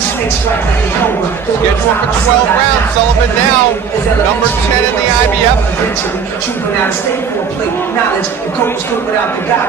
Scheduled for 12 rounds. Sullivan now, number 10 in the IBF.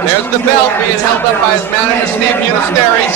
There's the belt being held up by his manager, Steve Munisteri.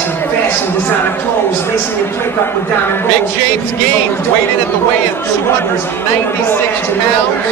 Big James Gaines weighed in at the weigh-in, 296 pounds.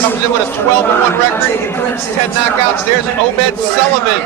Comes in with a 12-1 record, 10 knockouts. There's Obed Sullivan,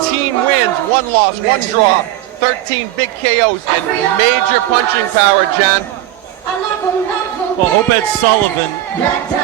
18 wins, 1 loss, 1 draw, 13 big KOs, and major punching power, John. Well, Obed Sullivan,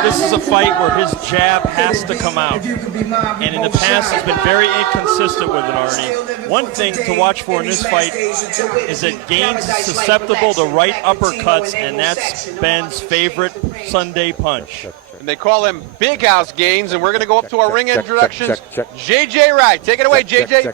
this is a fight where his jab has to come out. And in the past, he's been very inconsistent with it, Arnie. One thing to watch for in this fight is that Gaines is susceptible to right uppercuts, and that's Ben's favorite Sunday punch. And they call him Big House Gaines, and we're going to go up to our ring introductions. JJ Wright, take it away, JJ.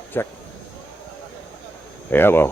Hello.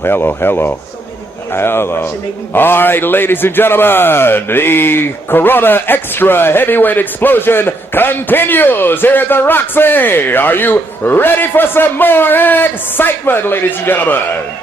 All right, ladies and gentlemen, the Corona Extra Heavyweight Explosion continues here at the Roxy. Are you ready for some more excitement, ladies and gentlemen?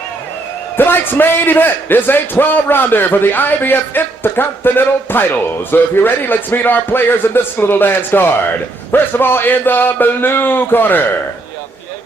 Tonight's main event is a 12-rounder for the IBF Intercontinental title. So if you're ready, let's meet our players in this little dance card. First of all, in the blue corner,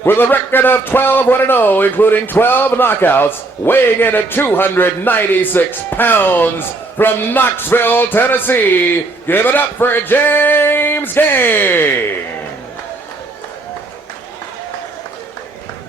with a record of 12-1-0, including 12 knockouts, weighing in at 296 pounds, from Knoxville, Tennessee, give it up for James Gaines.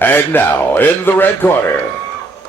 And now, in the red corner,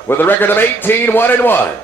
with a record of 18-1-1,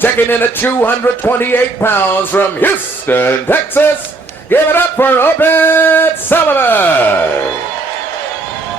checking in at 228 pounds, from Houston, Texas, give it up for Obed Sullivan.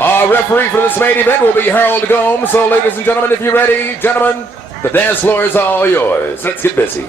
Our referee for this main event will be Harold Gomes. So, ladies and gentlemen, if you're ready, gentlemen, the dance floor is all yours. Let's get busy.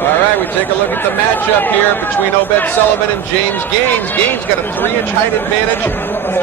All right, we take a look at the matchup here between Obed Sullivan and James Gaines. Gaines got a 3-inch height advantage.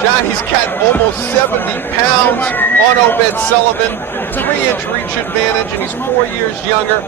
John, he's got almost 70 pounds on Obed Sullivan. 3-inch reach advantage, and he's 4 years younger.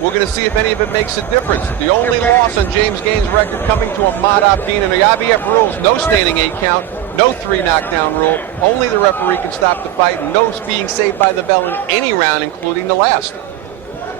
We're going to see if any of it makes a difference. The only loss on James Gaines' record coming to Ahmad Abdin, and the IBF rules, no standing 8 count, no 3 knockdown rule. Only the referee can stop the fight, and no being saved by the bell in any round, including the last.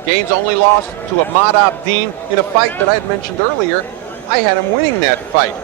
Gaines only lost to Ahmad Abdin in a fight that I had mentioned earlier. I had him winning that fight.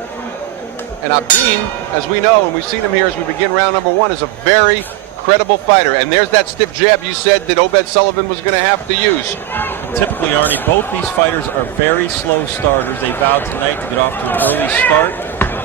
And Abdin, as we know, and we've seen him here as we begin round number 1, is a very credible fighter. And there's that stiff jab you said that Obed Sullivan was going to have to use. Typically, Arnie, both these fighters are very slow starters. They vowed tonight to get off to an early start.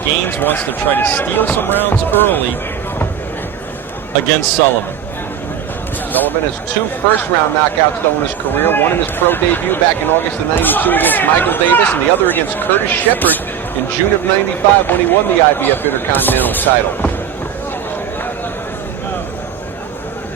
Gaines wants to try to steal some rounds early against Sullivan. Sullivan has 2 first-round knockouts, though, in his career. One in his pro debut back in August of '92 against Michael Davis, and the other against Curtis Shepard in June of '95 when he won the IBF Intercontinental title.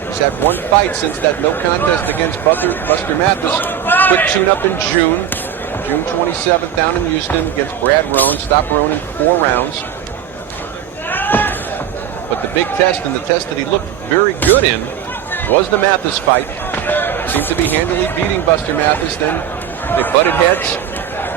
He's had 1 fight since that no contest against Buster Mathis. Quick tune-up in June 27th down in Houston against Brad Roan. Stopped Roan in 4 rounds. But the big test, and the test that he looked very good in, was the Mathis fight. Seemed to be handily beating Buster Mathis. Then they butted heads.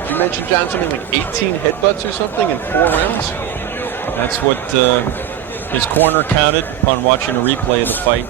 Did you mention, John, something like 18 headbutts or something in 4 rounds? That's what his corner counted upon watching a replay of the fight.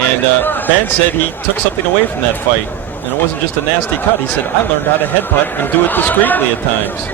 And Ben said he took something away from that fight. And it wasn't just a nasty cut. He said, I learned how to headbutt and do it discreetly at times.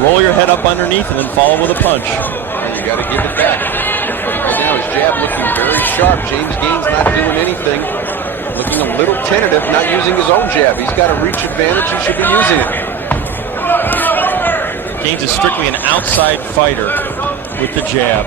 Roll your head up underneath and then follow with a punch. And you got to give it back. Right now his jab looking very sharp. James Gaines not doing anything. Looking a little tentative, not using his own jab. He's got a reach advantage. He should be using it. Gaines is strictly an outside fighter with the jab.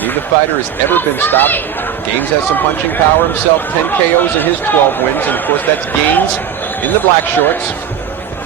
Neither fighter has ever been stopped. Gaines has some punching power himself. 10 KOs in his 12 wins. And, of course, that's Gaines in the black shorts.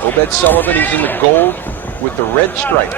Obed Sullivan, he's in the gold with the red stripe.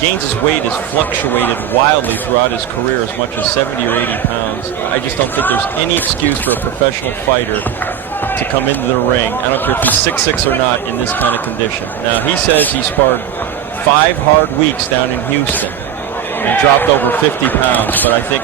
Gaines' weight has fluctuated wildly throughout his career, as much as 70 or 80 pounds. I just don't think there's any excuse for a professional fighter to come into the ring. I don't care if he's 6'6" or not in this kind of condition. Now, he says he sparred 5 hard weeks down in Houston and dropped over 50 pounds. But I think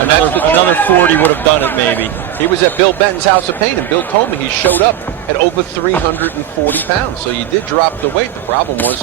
Another 40 would have done it, maybe. He was at Bill Benton's House of Pain, and Bill told me he showed up at over 340 pounds. So you did drop the weight. The problem was,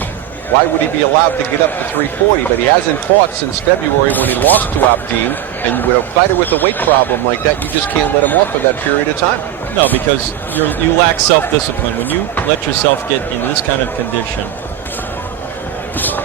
why would he be allowed to get up to 340? But he hasn't fought since February when he lost to Abdeen. And with a fighter with a weight problem like that, you just can't let him off for that period of time. No, because you lack self-discipline. When you let yourself get in this kind of condition,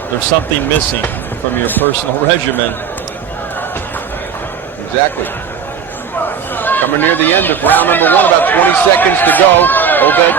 there's something missing from your personal regimen. Exactly. Coming near the end of round number 1, about 20 seconds to go. Obed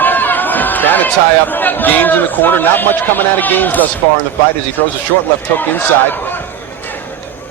trying to tie up Gaines in the corner. Not much coming out of Gaines thus far in the fight as he throws a short left hook inside.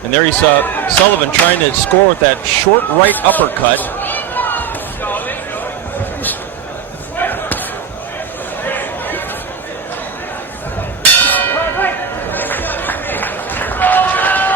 And there you saw Sullivan trying to score with that short right uppercut.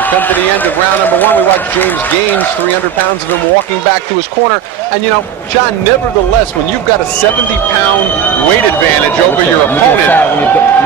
Come to the end of round number 1, we watch James Gaines, 300 pounds of him walking back to his corner. And you know, John, nevertheless, when you've got a 70-pound weight advantage over your opponent,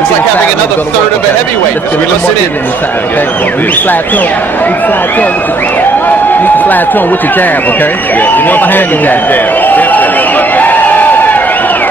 it's like having another third of a heavyweight. As we listen in. You can slide to him. You can slide to him with your jab, okay? Yeah, you know behind your jab.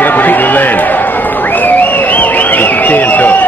Definitely good land. Keep your chin tucked.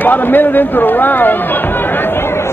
About a minute into the round,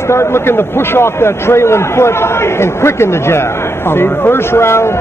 start looking to push off that trailing foot and quicken the jab. See, the first round,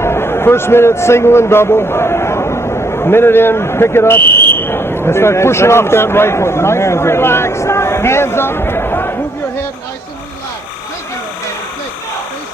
first minute, single and double. Minute in, pick it up, and start pushing off that right foot. Nice and relaxed, hands up, move your head nice and relaxed. Take it, baby, stay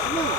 smooth.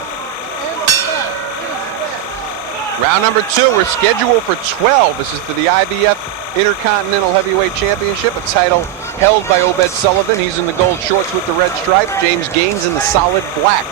Round number 2, we're scheduled for 12. This is for the IBF Intercontinental Heavyweight Championship, a title held by Obed Sullivan. He's in the gold shorts with the red stripe. James Gaines in the solid black.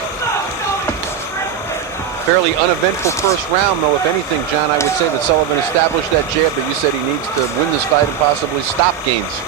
Fairly uneventful first round, though. If anything, John, I would say that Sullivan established that jab, but you said he needs to win this fight and possibly stop Gaines.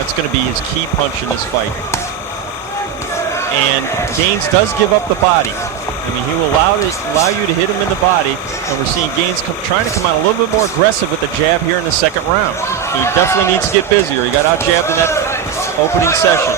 That's going to be his key punch in this fight. And Gaines does give up the body. I mean, he will allow you to hit him in the body, and we're seeing Gaines trying to come out a little bit more aggressive with the jab here in the second round. He definitely needs to get busier. He got out-jabbed in that opening session.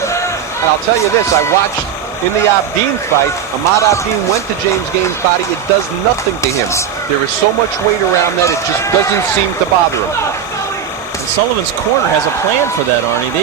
And I'll tell you this, I watched in the Abdeen fight, Ahmad Abdeen went to James Gaines' body. It does nothing to him. There is so much weight around that it just doesn't seem to bother him. And Sullivan's corner has a plan for that, Arnie.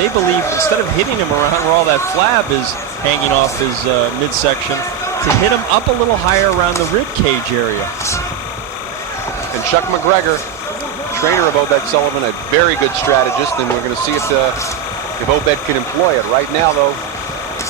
They believe instead of hitting him around where all that flab is hanging off his midsection, to hit him up a little higher around the rib cage area. And Chuck McGregor, trainer of Obed Sullivan, a very good strategist, and we're going to see if Obed can employ it. Right now, though,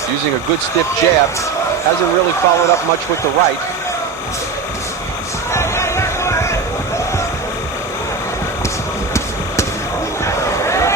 using a good stiff jab, hasn't really followed up much with the right.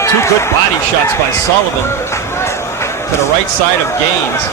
Two good body shots by Sullivan to the right side of Gaines.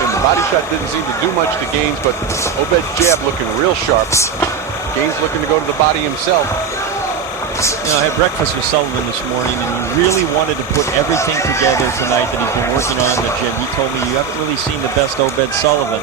And the body shot didn't seem to do much to Gaines, but Obed's jab looking real sharp. Gaines looking to go to the body himself. You know, I had breakfast with Sullivan this morning, and he really wanted to put everything together tonight that he's been working on in the gym. He told me, you haven't really seen the best Obed Sullivan.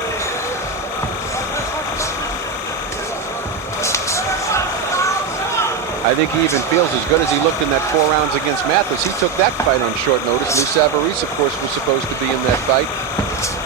I think he even feels as good as he looked in that 4 rounds against Mathis. He took that fight on short notice. Lou Savarese, of course, was supposed to be in that fight.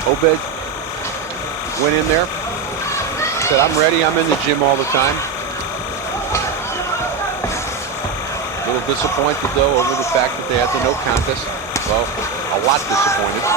Obed went in there, said, I'm ready, I'm in the gym all the time. A little disappointed, though, over the fact that they had the no contest. Well, a lot disappointed.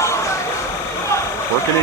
Working in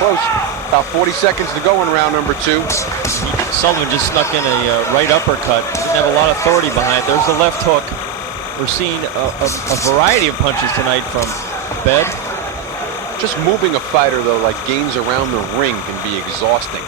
close. About 40 seconds to go in round number 2. Sullivan just snuck in a right uppercut. Didn't have a lot of authority behind it. There's the left hook. We're seeing a variety of punches tonight from Obed. Just moving a fighter, though, like Gaines around the ring can be exhausting.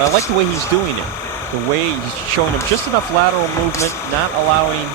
I like the way he's doing it. The way he's showing him just enough lateral movement, not allowing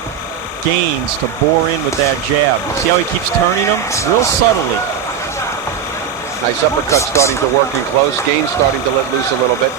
Gaines to bore in with that jab. See how he keeps turning him? Real subtly. Nice uppercut starting to work in close. Gaines starting to let loose a little bit.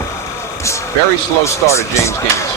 Very slow start of James Gaines.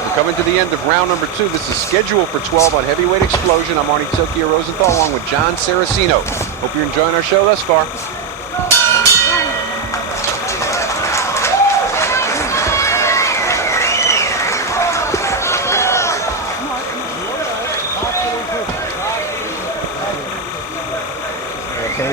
We're coming to the end of round number 2. This is scheduled for 12 on Heavyweight Explosion. I'm Arnie Tokyo Rosenthal along with John Saraceno. Hope you're enjoying our show thus far.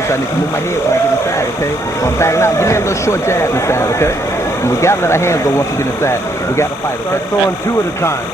so I need to move my head when I get inside, okay? When I'm backing out, give me a little short jab inside, okay? And we gotta let our hands go once we get inside. We gotta fight, okay? Start throwing 2 at a time.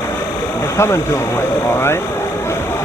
You're coming to him with, all right?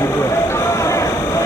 Keep doing it.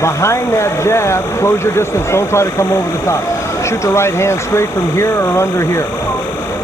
Behind that jab, close your distance. Don't try to come over the top. Shoot the right hand straight from here or under here.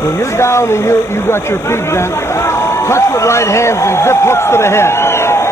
When you're down and you got your feet bent, touch with right hands and zip hooks to the head.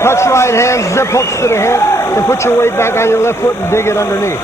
Touch right hands, zip hooks to the head, and put your weight back on your left foot and dig it underneath.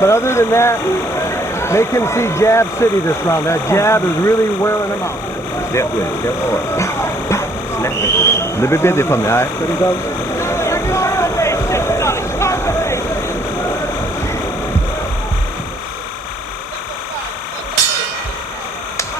But other than that, make him see jab city this round. That jab is really wearing him out. Step with it. Step forward. Snap it. A little bit busy for me, all right? What he does?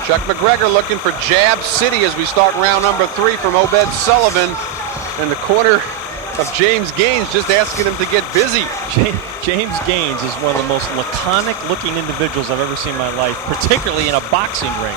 Chuck McGregor looking for jab city as we start round number 3 from Obed Sullivan. In the corner of James Gaines, just asking him to get busy. James Gaines is one of the most laconic looking individuals I've ever seen in my life, particularly in a boxing ring.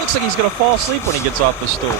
Looks like he's going to fall asleep when he gets off the stool.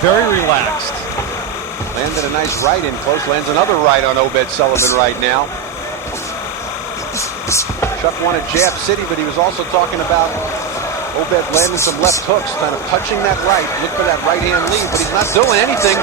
Very relaxed. Landed a nice right in close, lands another right on Obed Sullivan right now. Chuck wanted jab city, but he was also talking about Obed landing some left hooks, kind of touching that right, look for that right hand lead, but he's not doing anything.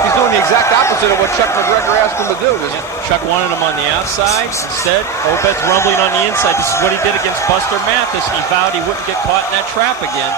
He's doing the exact opposite of what Chuck McGregor asked him to do. Yeah. Chuck wanted him on the outside. Instead, Obed's rumbling on the inside. This is what he did against Buster Mathis, and he vowed he wouldn't get caught in that trap again.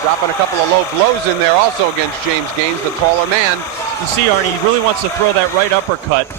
Dropping a couple of low blows in there also against James Gaines, the taller man. You see, Arnie, he really wants to throw that right uppercut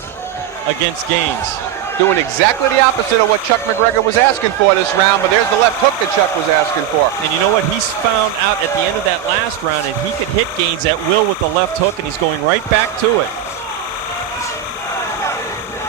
against Gaines. Doing exactly the opposite of what Chuck McGregor was asking for this round, but there's the left hook that Chuck was asking for. And you know what? He's found out at the end of that last round, and he could hit Gaines at will with the left hook, and he's going right back to it.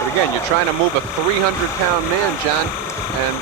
But again, you're trying to move a 300-pound man, John, and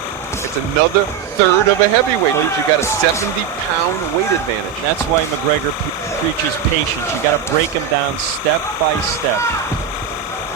it's another third of a heavyweight. You got a 70-pound weight advantage. That's why McGregor preaches patience. You got to break him down step by step,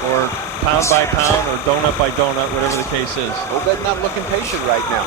or pound by pound, or donut by donut, whatever the case is. Obed not looking patient right now.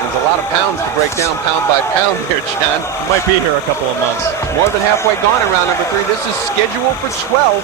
There's a lot of pounds to break down pound by pound here, John. He might be here a couple of months. More than halfway gone in round number 3. This is scheduled for 12.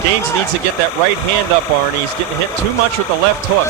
Gaines needs to get that right hand up, Arnie. He's getting hit too much with the left hook.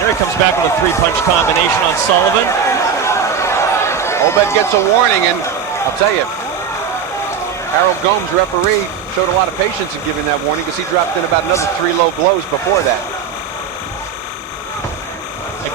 There he comes back with a 3-punch combination on Sullivan. Obed gets a warning, and I'll tell you, Harold Gomes, referee, showed a lot of patience in giving that warning because he dropped in about another 3 low blows before that.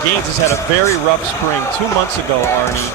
Gaines has had a very rough spring. 2 months ago, Arnie,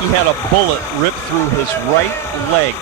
he had a bullet ripped through his right leg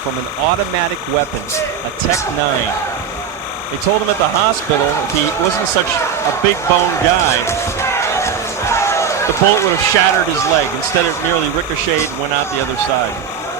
from an automatic weapon, a Tech-9. They told him at the hospital if he wasn't such a big bone guy, the bullet would have shattered his leg. Instead, it nearly ricocheted and went out the other side.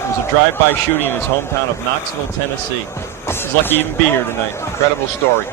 It was a drive-by shooting in his hometown of Knoxville, Tennessee. He's lucky to even be here tonight. Incredible story.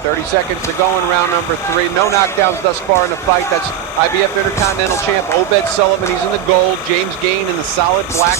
30 seconds to go in round number 3. No knockdowns thus far in the fight. That's IBF Intercontinental Champ Obed Sullivan. He's in the gold. James Gaines in the solid black.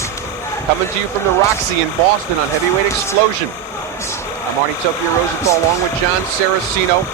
Coming to you from the Roxy in Boston on Heavyweight Explosion. I'm Arnie Tokyo Rosenthal along with John Saraceno.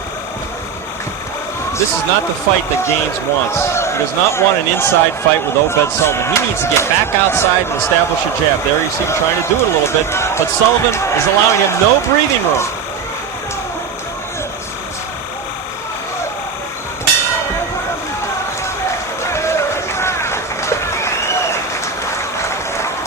This is not the fight that Gaines wants. He does not want an inside fight with Obed Sullivan. He needs to get back outside and establish a jab. There you see him trying to do it a little bit, but Sullivan is allowing him no breathing room.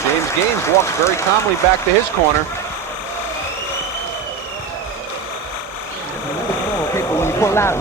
James Gaines walks very calmly back to his corner. Pull out,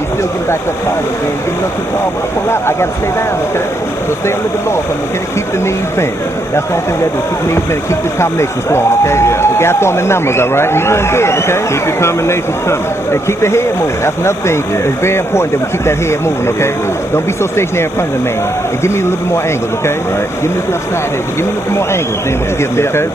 you still get back up tall again. Get a little too tall. When I pull out, I gotta stay down, okay? So stay a little bit lower from me, okay? Keep the knees bent. That's the only thing we gotta do. Keep the knees bent and keep the combinations flowing, okay? Yeah. We gotta throw them in numbers, all right? And you're doing good, okay? Keep your combinations coming. And keep the head moving. That's another thing. Yeah. It's very important that we keep that head moving, okay? Don't be so stationary in front of the man. And give me a little bit more angles, okay? Right. Give me this left side here. Give me a little bit more angles than what you give me, okay?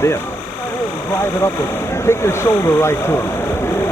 Step. Drive it up with take your shoulder right to him.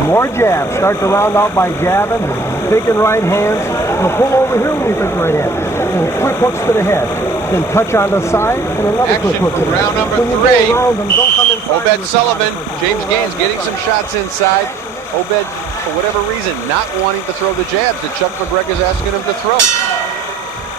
More jabs. Start the round out by jabbing, taking right hands. You'll pull over here when you take right hand. And quick hooks to the head. Then touch on the side and another quick hook to the head. Round number 3. Obed Sullivan, James Gaines getting some shots inside. Obed, for whatever reason, not wanting to throw the jabs that Chuck McGregor's asking him to throw.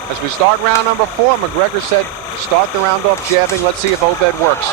As we start round number 4, McGregor said, start the round off jabbing. Let's see if Obed works.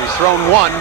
He's thrown 1.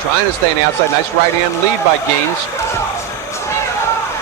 trying to stay on the outside. Nice right-hand lead by Gaines.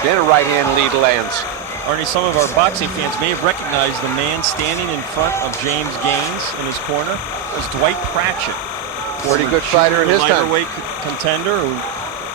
Then a right-hand lead lands. Arnie, some of our boxing fans may have recognized the man standing in front of James Gaines in his corner was Dwight Pratchett. Pretty good fighter in his time. Lighterweight contender who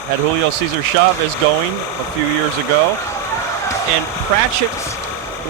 had Julio Cesar Chavez going a few years ago. And Pratchett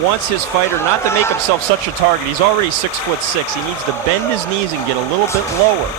wants his fighter not to make himself such a target. He's already 6'6". He needs to bend his knees and get a little bit lower.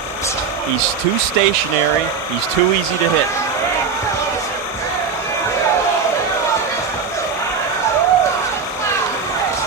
He's too stationary. He's too easy to hit.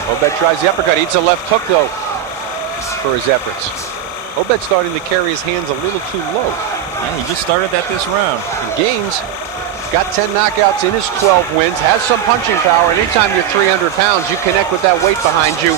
Obed tries the uppercut, eats a left hook though for his efforts. Obed starting to carry his hands a little too low. Yeah, he just started that this round. And Gaines got 10 knockouts in his 12 wins, has some punching power. Anytime you're 300 pounds, you connect with that weight behind you,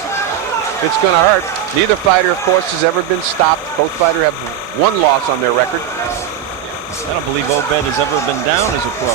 it's going to hurt. Neither fighter, of course, has ever been stopped. Both fighters have one loss on their record. I don't believe Obed has ever been down as a pro.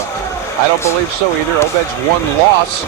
I don't believe so either. Obed's one loss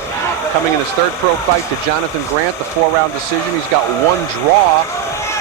coming in his third pro fight to Jonathan Grant, the 4-round decision. He's got one draw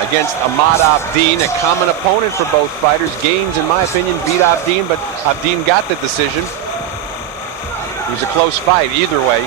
against Ahmad Abdin, a common opponent for both fighters. Gaines, in my opinion, beat Abdin, but Abdin got the decision. It was a close fight either way.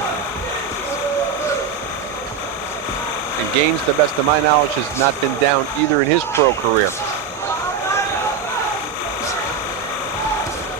And Gaines, to the best of my knowledge, has not been down either in his pro career.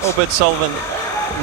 Obed Sullivan,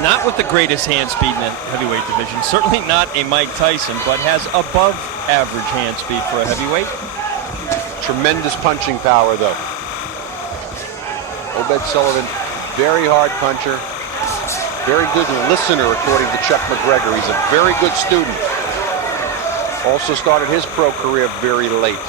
not with the greatest hand speed in the heavyweight division. Certainly not a Mike Tyson, but has above average hand speed for a heavyweight. Tremendous punching power, though. Obed Sullivan, very hard puncher. Very good listener, according to Chuck McGregor. He's a very good student. Also started his pro career very late,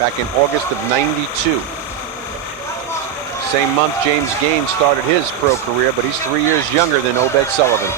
back in August of '92. Same month, James Gaines started his pro career, but he's 3 years younger than Obed Sullivan.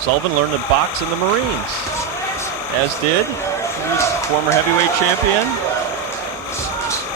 Sullivan learned to box in the Marines, as did former heavyweight champion.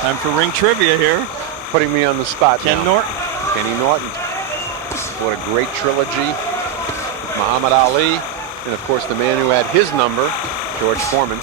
Time for ring trivia here. Putting me on the spot Ken now. Norton. Kenny Norton. What a great trilogy. Muhammad Ali, and of course the man who had his number, George Foreman.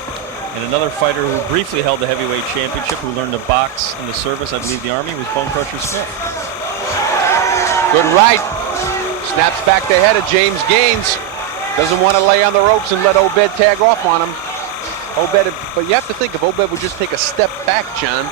And another fighter who briefly held the heavyweight championship, who learned to box in the service, I believe, the Army, was Bone Crusher Smith. Good right. Snaps back the head of James Gaines. Doesn't want to lay on the ropes and let Obed tag off on him. Obed, but you have to think, if Obed would just take a step back, John,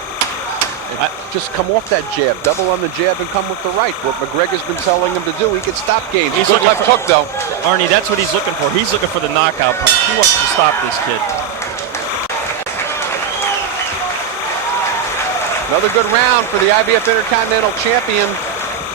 and just come off that jab, double on the jab and come with the right. What McGregor's been telling him to do, he can stop Gaines. He's good left hook, though. Arnie, that's what he's looking for. He's looking for the knockout punch. He wants to stop this kid. Another good round for the IBF Intercontinental Champion,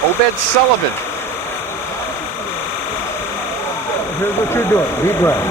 Obed Sullivan. Here's what you're doing. Deep breath.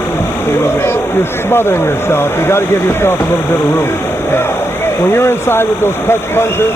You're smothering yourself. You got to give yourself a little bit of room. Okay? When you're inside with those touch punches,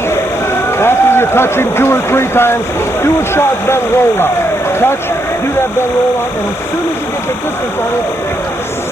after you touch him 2 or 3 times, do a short bend roll out. Touch, do that bend roll out, and as soon as you get the distance on it,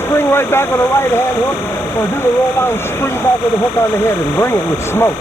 spring right back with a right hand hook, or do the roll out and spring back with a hook on the head, and bring it with smoke.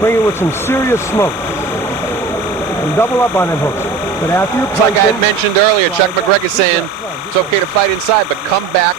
Bring it with some serious smoke. And double up on them hooks. But after you punch Like I had him, mentioned earlier, Chuck McGregor saying it's okay to fight inside, but come back,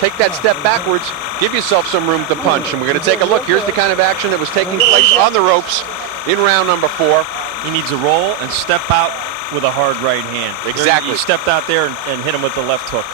take that step backwards, give yourself some room to punch. And we're going to take a look. Here's the kind of action that was taking place on the ropes in round number 4. He needs a roll and step out with a hard right hand. Exactly. He stepped out there and hit him with the left hook.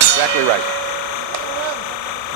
Exactly right.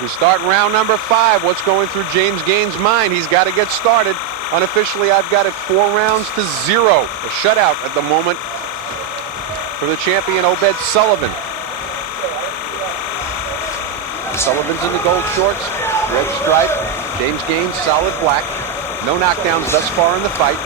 We start round number 5. What's going through James Gaines' mind? He's got to get started. Unofficially, I've got it 4 rounds to 0. A shutout at the moment for the champion, Obed Sullivan. Sullivan's in the gold shorts, red stripe. James Gaines, solid black. No knockdowns thus far in the fight.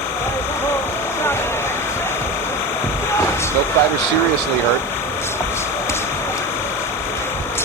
No fighter seriously hurt.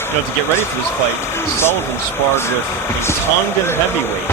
You know, to get ready for this fight, Sullivan sparred with a Tongan heavyweight,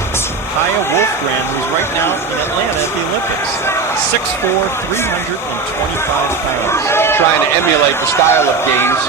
Kaya Wolfgren, who's right now in Atlanta at the Olympics. 6'4", 325 pounds. Trying to emulate the style of Gaines,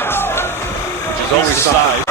which is always something.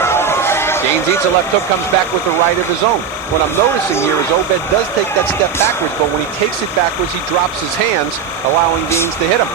Gaines eats a left hook, comes back with the right of his own. What I'm noticing here is Obed does take that step backwards, but when he takes it backwards, he drops his hands, allowing Gaines to hit him.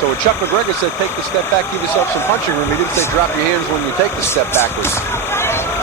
So when Chuck McGregor said take the step back, give yourself some punching room, he didn't say drop your hands when you take the step backwards.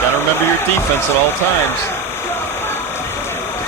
Got to remember your defense at all times.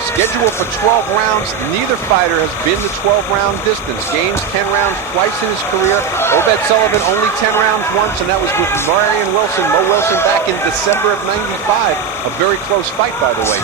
Scheduled for 12 rounds, neither fighter has been the 12-round distance. Gaines 10 rounds twice in his career. Obed Sullivan only 10 rounds once, and that was with Marion Wilson. Mo Wilson back in December of '95. A very close fight, by the way.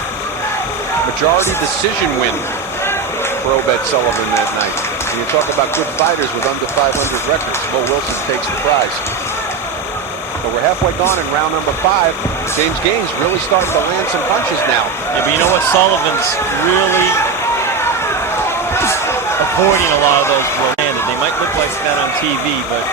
Majority decision win for Obed Sullivan that night. When you talk about good fighters with under 500 records, Mo Wilson takes the prize. But we're halfway gone in round number 5. James Gaines really starting to land some punches now. Yeah, but you know what? Sullivan's really avoiding a lot of those blows. They might look like that on TV, but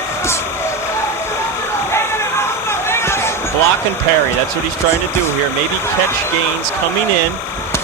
block and parry, that's what he's trying to do here. Maybe catch Gaines coming in.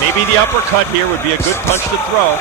Maybe the uppercut here would be a good punch to throw.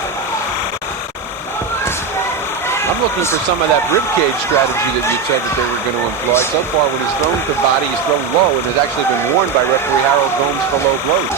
I'm looking for some of that ribcage strategy that you said that they were going to employ. So far, when he's thrown to body, he's thrown low and has actually been warned by referee Harold Gomes for low blows.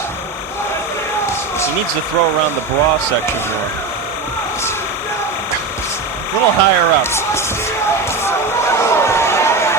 He needs to throw around the bra section more. A little higher up.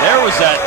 There was that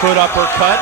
good uppercut.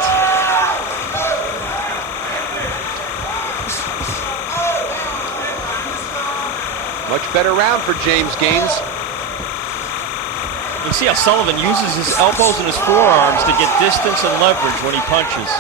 Much better round for James Gaines. You see how Sullivan uses his elbows and his forearms to get distance and leverage when he punches.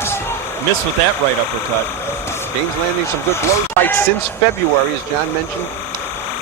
Missed with that right uppercut. Gaines landing some good blows. Fight since February, as John mentioned.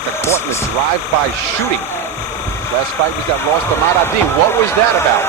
Got caught in a drive-by shooting. Last fight was that loss to Maradi. What was that about?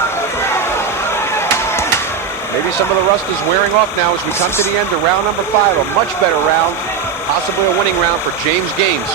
Maybe some of the rust is wearing off now as we come to the end of round number 5. A much better round, possibly a winning round for James Gaines.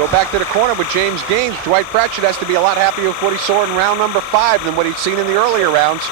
Go back to the corner with James Gaines. Dwight Pratchett has to be a lot happier with what he saw in round number 5 than what he'd seen in the earlier rounds.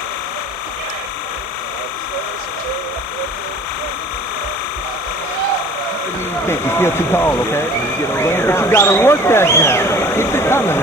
You're still too tall, okay? But you got to work that jab. Keep it coming,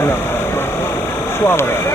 Swallow that.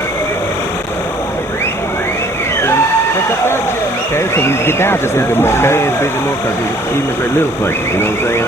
Pick up that jab. Okay, so we get down just a little bit more, okay? Hands bigger more because even if they're little punches, you know what I'm saying?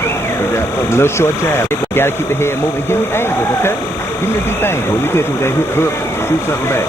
A little short jab. You got to keep the head moving. Give me angles, okay? Give me a deep angle. When you catch him with that hook, shoot something back.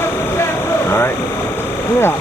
All right? Yeah.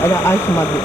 I got ice in my dick.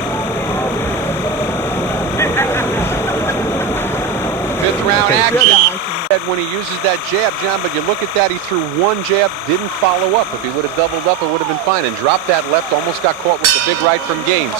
5th round action. When he uses that jab, John, but you look at that, he threw one jab, didn't follow up. If he would have doubled up, it would have been fine. And dropped that left, almost got caught with the big right from Gaines.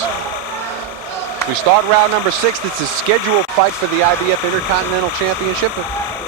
We start round number 6. It's a scheduled fight for the IBF Intercontinental Championship.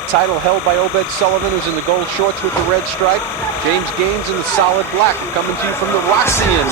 Title held by Obed Sullivan, who's in the gold shorts with the red stripe. James Gaines in the solid black, coming to you from the Roxy in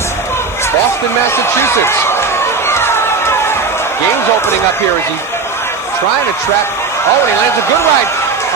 Boston, Massachusetts. Gaines opening up here as he's trying to trap. Oh, and he lands a good right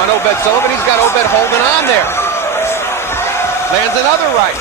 on Obed Sullivan. He's got Obed holding on there. Lands another right.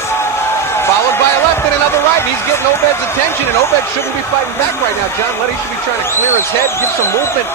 Followed by a left and another right. He's getting Obed's attention, and Obed shouldn't be fighting back right now. John Letty should be trying to clear his head, give some movement.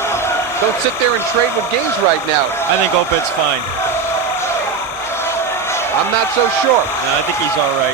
Don't sit there and trade with Gaines right now. I think Obed's fine. I'm not so sure. No, I think he's all right.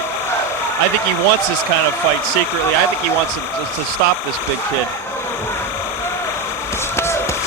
I think he wants this kind of fight secretly. I think he wants to stop this big kid.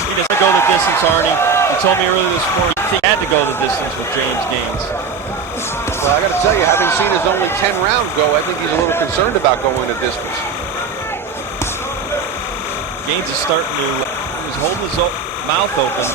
He doesn't go the distance, Arnie. You told me earlier this morning he had to go the distance with James Gaines. Well, I got to tell you, having seen his only 10 rounds go, I think he's a little concerned about going the distance. Gaines is starting to, he was holding his mouth open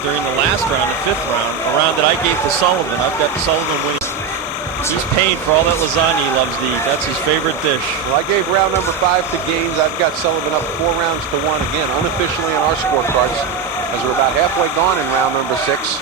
during the last round, the 5th round, a round that I gave to Sullivan. I've got Sullivan winning. He's paying for all that lasagna he loves to eat. That's his favorite dish. Well, I gave round number 5 to Gaines. I've got Sullivan up 4 rounds to 1 again, unofficially on our scorecards, as we're about halfway gone in round number 6.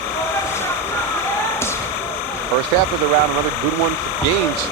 First half of the round, another good one for Gaines.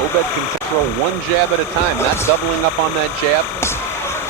Obed can throw one jab at a time, not doubling up on that jab,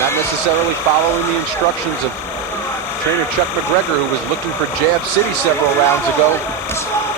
not necessarily following the instructions of trainer Chuck McGregor, who was looking for Jab City several rounds ago.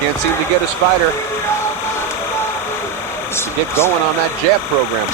Can't seem to get his fighter to get going on that jab program.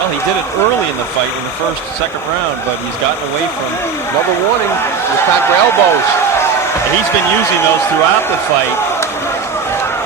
Well, he did it early in the fight, in the second round, but he's gotten away from. Another warning. It's time for elbows. And he's been using those throughout the fight,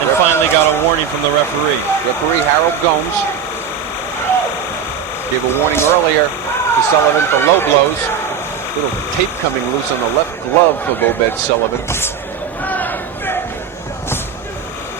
and finally got a warning from the referee. Referee Harold Gomes gave a warning earlier. to Sullivan for low blows. Little tape coming loose on the left glove of Obed Sullivan.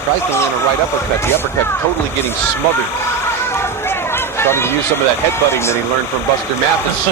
Tries to land a right uppercut. The uppercut totally getting smothered. Starting to use some of that headbutting that he learned from Buster Mathis.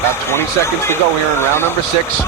About 20 seconds to go here in round number 6.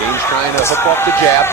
Gaines trying to hook off the jab.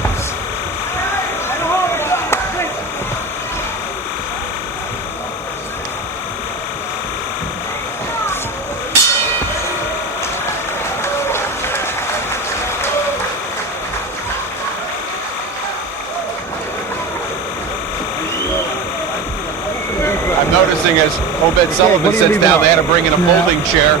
I'm noticing as Obed Sullivan sits down, they had to bring in a folding chair.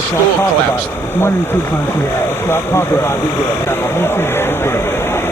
Stool collapsed. 1 and 2 punches. Yeah, let's not talk about it.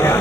Yeah.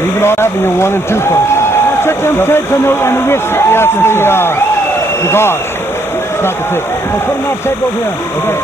Leave it all having your 1 and 2 punches. Check them tapes on the wrist. Yes, the gauze. It's not the tape. I'll put them on tape over here. Okay.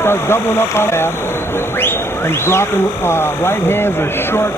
Start doubling up on that and dropping right hands or short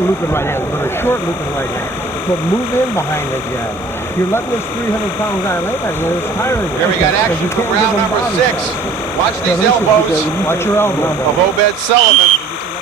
looping right hands, but a short looping right hand. But move in behind the jab. You're letting this 300-pound guy lay back there. It's tiring. Here we got action from round number 6. Watch these elbows Watch your elbow. of Obed Sullivan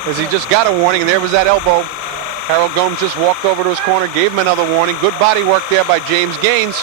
as he just got a warning, and there was that elbow. Harold Gomes just walked over to his corner, gave him another warning. Good body work there by James Gaines.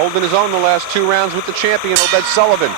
Holding his own the last 2 rounds with the champion, Obed Sullivan.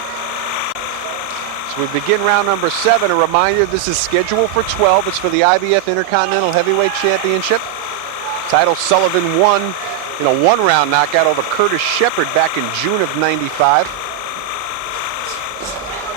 So we begin round number 7. A reminder, this is scheduled for 12. It's for the IBF Intercontinental Heavyweight Championship. Title Sullivan won in a 1-round knockout over Curtis Shepard back in June of '95.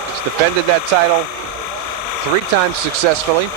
He's defended that title 3 times successfully.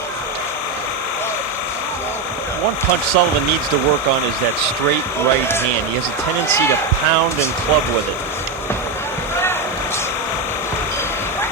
One punch Sullivan needs to work on is that straight right hand. He has a tendency to pound and club with it.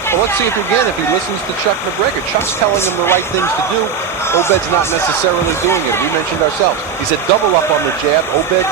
Well, let's see if he listens to Chuck McGregor. Chuck's telling him the right things to do. Obed's not necessarily doing it. We mentioned ourselves. He said double up on the jab. Obed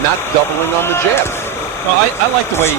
not doubling on the jab. Well, I like the way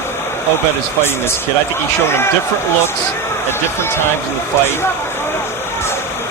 Obed is fighting this kid. I think he's showing him different looks at different times in the fight.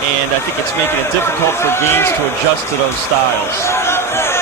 And I think it's making it difficult for Gaines to adjust to those styles.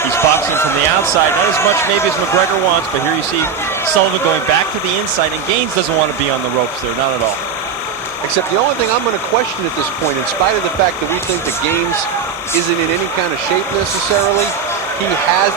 He's boxing from the outside, not as much maybe as McGregor wants, but here you see Sullivan going back to the inside, and Gaines doesn't want to be on the ropes there, not at all. Except the only thing I'm going to question at this point, in spite of the fact that we think that Gaines isn't in any kind of shape necessarily, he has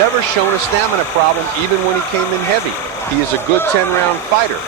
never shown a stamina problem even when he came in heavy. He is a good 10-round fighter.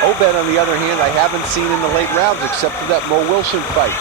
Obed, on the other hand, I haven't seen in the late rounds except for that Mo Wilson fight.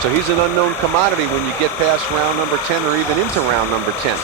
So he's an unknown commodity when you get past round number 10 or even into round number 10.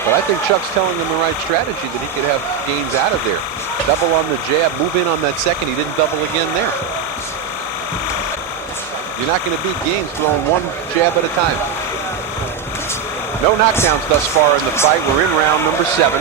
But I think Chuck's telling him the right strategy, that he could have Gaines out of there. Double on the jab, move in on that second. He didn't double again there. You're not going to beat Gaines throwing 1 jab at a time. No knockdowns thus far in the fight. We're in round number 7.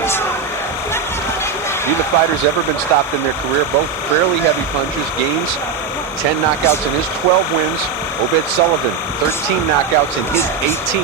Neither fighter's ever been stopped in their career. Both fairly heavy punches. Gaines, 10 knockouts in his 12 wins. Obed Sullivan, 13 knockouts in his 18.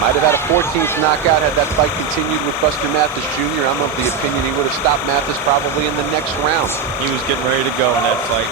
Might have had a 14th knockout had that fight continued with Buster Mathis Jr. I'm of the opinion he would have stopped Mathis probably in the next round. He was getting ready to go in that fight.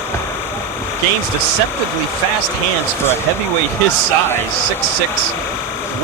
Gaines deceptively fast hands for a heavyweight his size, 6'6",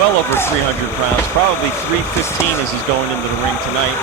well over 300 pounds, probably 315 as he's going into the ring tonight.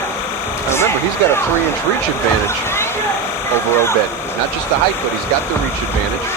Now remember, he's got a 3-inch reach advantage over Obed. Not just the height, but he's got the reach advantage.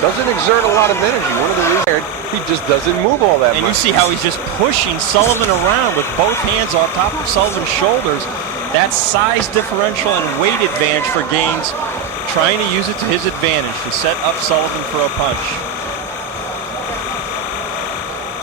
Doesn't exert a lot of energy. One of the reasons he just doesn't move all that much. And you see how he's just pushing Sullivan around with both hands on top of Sullivan's shoulders. That size differential and weight advantage for Gaines, trying to use it to his advantage to set up Sullivan for a punch.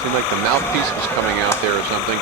Seemed like the mouthpiece was coming out there or something.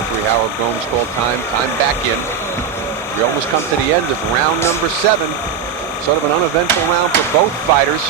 Referee Howard Gomes called time back in. We almost come to the end of round number 7. Sort of an uneventful round for both fighters.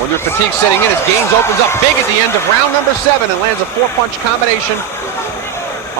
When their fatigue setting in as Gaines opens up big at the end of round number 7 and lands a 4-punch combination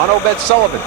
on Obed Sullivan.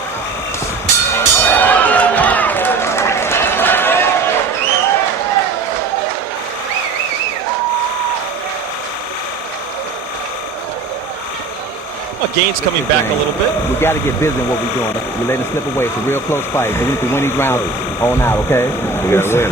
Gaines coming back a little bit. We got to get busy in what we're doing. We let it slip away. It's a real close fight. So we need to win these rounds on out, okay? We got to win.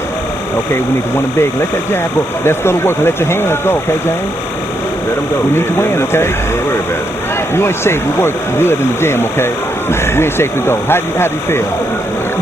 Okay, we need to win them big. Let that jab go. Let's go to work and let your hands go, okay, James? Let them go. We need to win, okay? Don't worry about it. You ain't safe. We work good in the gym, okay? We ain't safe to go. How do you feel?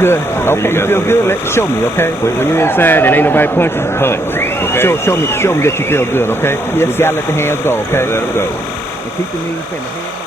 Good. Okay, you feel good? Show me, okay? When you're inside and ain't nobody punching, punch. Okay? Show me that you feel good, okay? Yes. We gotta let the hands go, okay? Let them go. And keep the knees bent, the head.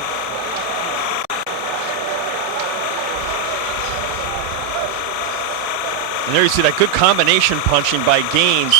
And there you see that good combination punching by Gaines,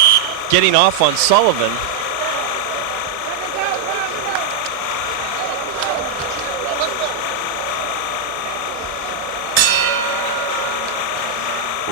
getting off on Sullivan.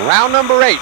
Round number 8.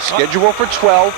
Scheduled for 12.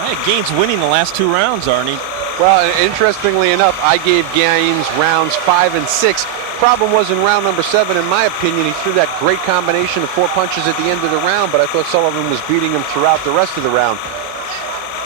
I had Gaines winning the last 2 rounds, Arnie. Well, interestingly enough, I gave Gaines rounds 5 and 6. Problem was in round number 7, in my opinion, he threw that great combination of 4 punches at the end of the round, but I thought Sullivan was beating him throughout the rest of the round.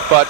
But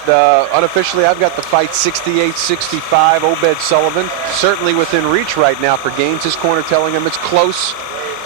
unofficially, I've got the fight 68-65. Obed Sullivan certainly within reach right now for Gaines. His corner telling him it's close.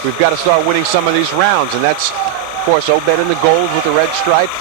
We've got to start winning some of these rounds, and that's, of course, Obed in the gold with the red stripe.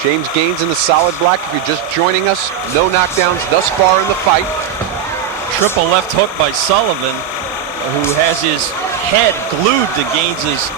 James Gaines in the solid black. If you're just joining us, no knockdowns thus far in the fight. Triple left hook by Sullivan, who has his head glued to Gaines's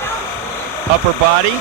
upper body.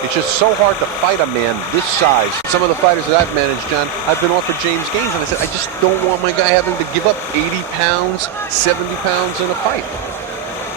It's just so hard to fight a man this size. Some of the fighters that I've managed, John, I've been offered James Gaines, and I said, I just don't want my guy having to give up 80 pounds, 70 pounds in a fight.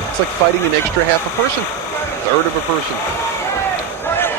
It's like fighting an extra half a person, third of a person.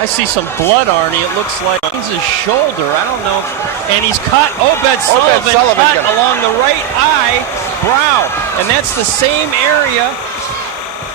I see some blood, Arnie. It looks like Gaines's shoulder. I don't know. And he's cut. Obed Sullivan cut along the right eye, brow. And that's the same area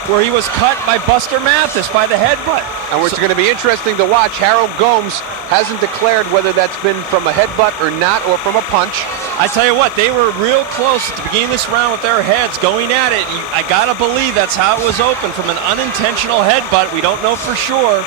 where he was cut by Buster Mathis by the headbutt. And it's going to be interesting to watch. Harold Gomes hasn't declared whether that's been from a headbutt or not, or from a punch. I tell you what, they were real close at the beginning of this round with their heads going at it. I got to believe that's how it was open, from an unintentional headbutt. We don't know for sure.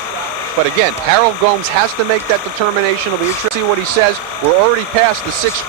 But again, Harold Gomes has to make that determination. It'll be interesting to see what he says. We're already past the sixth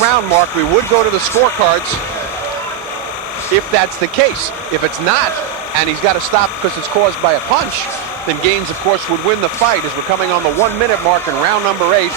round mark. We would go to the scorecards if that's the case. If it's not, and he's got to stop because it's caused by a punch, then Gaines, of course, would win the fight, as we're coming on the 1 minute mark in round number 8.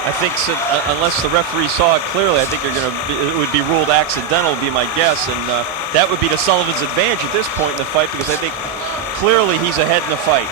I think so, unless the referee saw it clearly, I think it would be ruled accidental, would be my guess, and that would be to Sullivan's advantage at this point in the fight, because I think clearly he's ahead in the fight.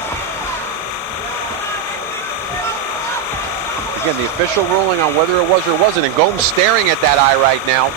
Again, the official ruling on whether it was or wasn't, and Gomes staring at that eye right now.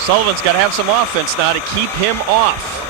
Sullivan's got to have some offense now to keep him off.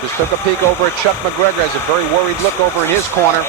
Just took a peek over at Chuck McGregor, has a very worried look over in his corner.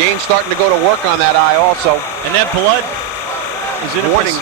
Gaines starting to go to work on that eye also. And that blood is in warning.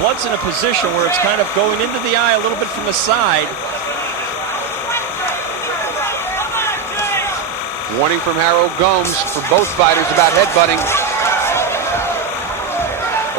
Blood's in a position where it's kind of going into the eye a little bit from the side. Warning from Harold Gomes for both fighters about headbutting.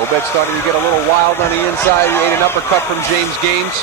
Obed starting to get a little wild on the inside. He ate an uppercut from James Gaines.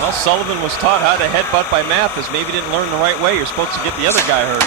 Well, Sullivan was taught how to headbutt by Mathis. Maybe didn't learn the right way. You're supposed to get the other guy hurt.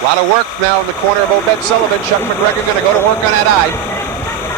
A lot of work now in the corner of Obed Sullivan. Chuck McGregor going to go to work on that eye.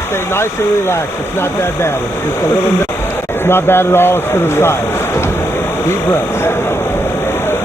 Stay nice and relaxed. It's not that bad. It's just a little bit. It's not bad at all. It's to the side. Deep breaths.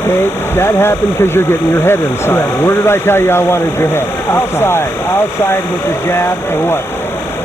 Okay, that happened because you're getting your head inside. Where did I tell you I wanted your head? Outside. Outside with the jab and what?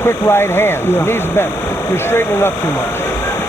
Quick right hand. Knees bent. You're straightening up too much.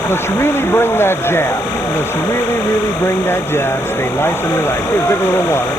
Let's really bring that jab. Let's really, really bring that jab. Stay nice and relaxed. Here, drink a little water.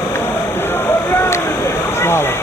Swallow.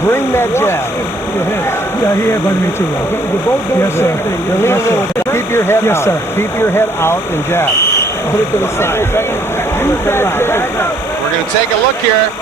Bring that jab. Yeah, he headbutted me too. You both do Yes, the same sir. thing. Yes, sir. Keep your head Yes, out. sir. Keep your head out and jab. Put it to the side. We're going to take a look here.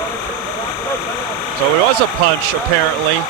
So it was a punch, apparently.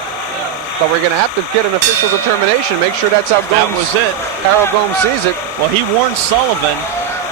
But we're going to have to get an official determination. Make sure that's how Gomes, That was it. Harold Gomes sees it. Well, he warned Sullivan,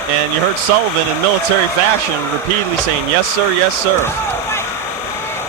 and you heard Sullivan in military fashion repeatedly saying, yes, sir, yes, sir.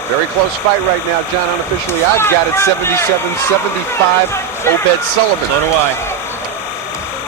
Very close fight right now, John. Unofficially, I've got it 77-75, Obed Sullivan. So do I.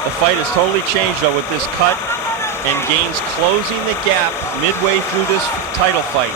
The fight has totally changed, though, with this cut and Gaines closing the gap midway through this title fight.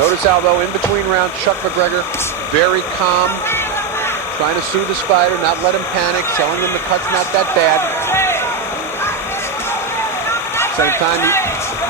Notice how, though, in between rounds, Chuck McGregor, very calm, trying to soothe his fighter, not let him panic, telling him the cut's not that bad. Same time,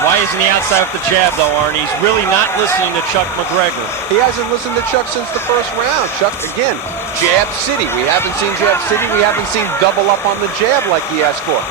why isn't he outside with the jab, though, Arnie? He's really not listening to Chuck McGregor. he hasn't listened to Chuck since the first round. Chuck, again, jab city. We haven't seen jab city. We haven't seen double up on the jab like he asked for.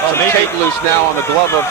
Well, Some tape loose now on the glove of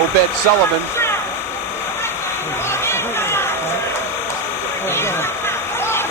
Obed Sullivan.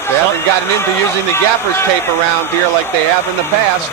They haven't gotten into using the gaffer's tape around here like they have in the past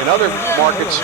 in other markets.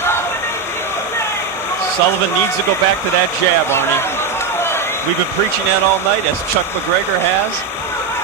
Sullivan needs to go back to that jab, Arnie. We've been preaching that all night, as Chuck McGregor has,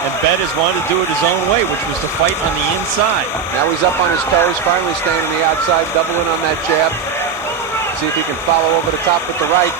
and Bet has wanted to do it his own way, which was to fight on the inside. Now he's up on his toes, finally staying on the outside, doubling on that jab. See if he can follow over the top with the right.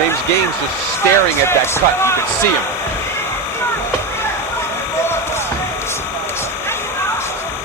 James Gaines just staring at that cut. You can see him.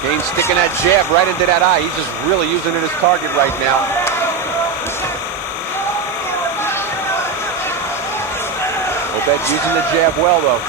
Gaines sticking that jab right into that eye. He's just really using it as target right now. Obed using the jab well, though.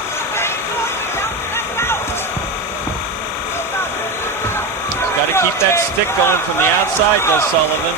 Got to keep that stick going from the outside, does Sullivan.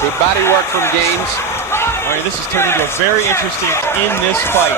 Good body work from Gaines. All right, this has turned into a very interesting in this fight.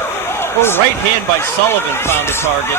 Oh, right hand by Sullivan found the target.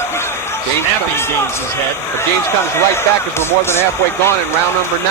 Snapping Gaines's head. But Gaines comes right back as we're more than halfway gone in round number 9.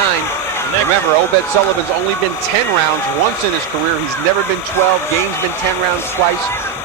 Remember, Obed Sullivan's only been 10 rounds once in his career. He's never been 12. Gaines been 10 rounds twice.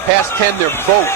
Past 10, they're both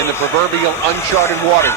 in the proverbial uncharted waters.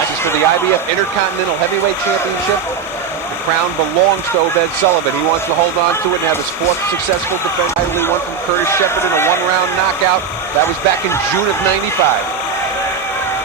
This is for the IBF Intercontinental Heavyweight Championship. The crown belongs to Obed Sullivan. He wants to hold on to it and have his 4th successful defense. He won from Curtis Shepard in a 1-round knockout. That was back in June of '95.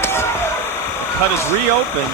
The cut is reopened,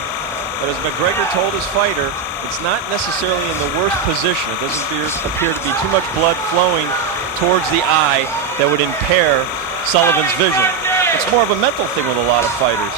but as McGregor told his fighter, it's not necessarily in the worst position. It doesn't appear to be too much blood flowing towards the eye that would impair Sullivan's vision. It's more of a mental thing with a lot of fighters.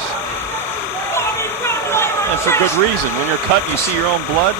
And for good reason. When you're cut, you see your own blood.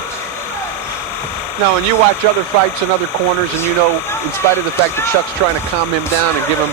Now, when you watch other fights in other corners, and you know, in spite of the fact that Chuck's trying to calm him down and give him,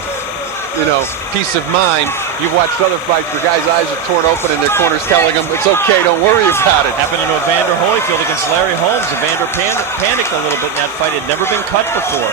you know, peace of mind, you've watched other fights where guys' eyes are torn open and their corner's telling them, it's okay, don't worry about it. Happened to Evander Holyfield against Larry Holmes. Evander panicked a little bit in that fight. Had never been cut before.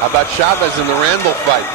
How about Chavez in the Randall fight?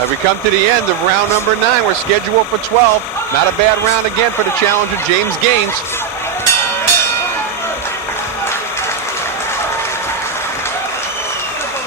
As we come to the end of round number 9, we're scheduled for 12. Not a bad round again for the challenger, James Gaines.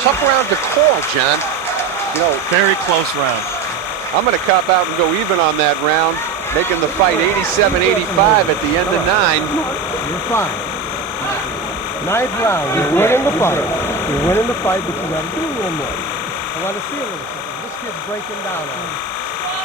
Tough round to call, John. You know, very close round. I'm going to cop out and go even on that round, making the fight 87-85 at the end of 9. You're fine. 9th round. You're winning the fight. You're winning the fight, but you got to do a little more. I want to see a little something. This kid's breaking down on him.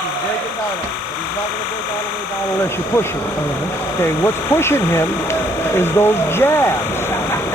He's breaking down on him. But he's not going to break all the way down unless you push him. Okay, what's pushing him is those jabs.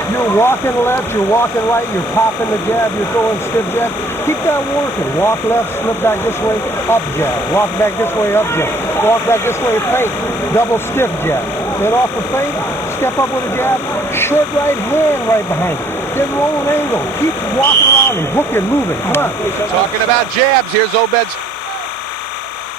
You're walking left, you're walking right, you're popping the jab, you're throwing stiff jab. Keep that working. Walk left, slip back this way, up jab. Walk back this way, up jab. Walk back this way, feint. Double stiff jab. Then off the feint, step up with a jab, short right hand right behind you. Then roll an angle. Keep walking around and hooking, moving. Come on. Talking about jabs, here's Obed's.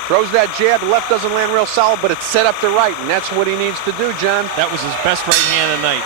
Throws that jab, the left doesn't land real solid, but it's set up to right, and that's what he needs to do, John. That was his best right hand of the night.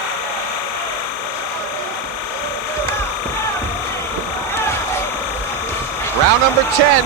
Round number 10.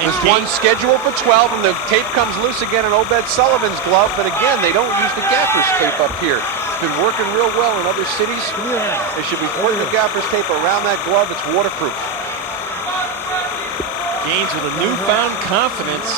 This one's scheduled for 12, and the tape comes loose again on Obed Sullivan's glove. But again, they don't use the gaffer's tape up here. It's been working real well in other cities. They should be putting the gaffer's tape around that glove. It's waterproof. Gaines with a newfound confidence.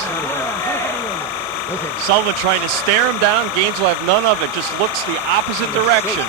Sullivan trying to stare him down. Gaines will have none of it. Just looks the opposite direction.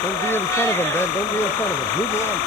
Don't be in front of him, Ben. Don't be in front of him. Move around.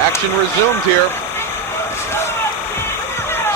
Action resumed here.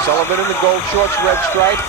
Sullivan in the gold shorts, red stripe.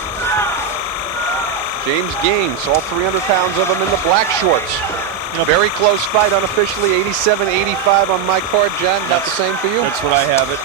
James Gaines, all 300 pounds of him in the black shorts. Very close fight unofficially, 87-85 on my card, John. Not the same for you? That's what I have it.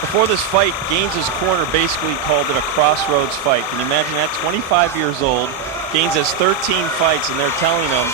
Before this fight, Gaines' corner basically called it a crossroads fight. Can you imagine that? 25 years old. Gaines has 13 fights, and they're telling him,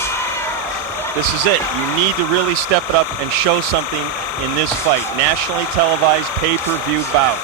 this is it. You need to really step it up and show something in this fight. Nationally televised pay-per-view bout.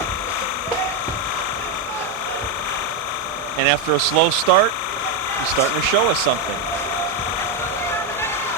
And after a slow start, he's starting to show us something.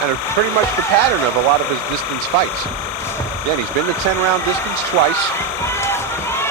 And it's pretty much the pattern of a lot of his distance fights. Again, he's been to 10-round distance twice.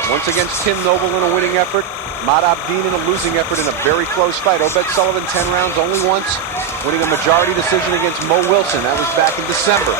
Once against Tim Noble in a winning effort. Matt Abdin in a losing effort in a very close fight. Obed Sullivan, 10 rounds only once, winning a majority decision against Mo Wilson. That was back in December.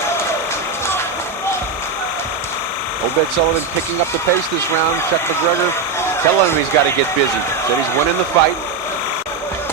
Obed Sullivan picking up the pace this round. Chuck McGregor telling him he's got to get busy. Said he's winning the fight.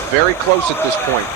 Very close at this point.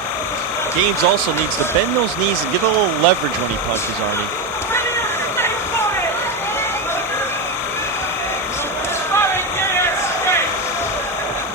Gaines also needs to bend those knees and give a little leverage when he punches, Arnie.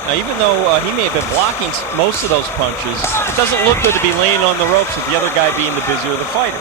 Now, even though he may have been blocking most of those punches, it doesn't look good to be laying on the ropes with the other guy being the busier of the fighter.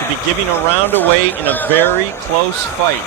To be giving a round away in a very close fight.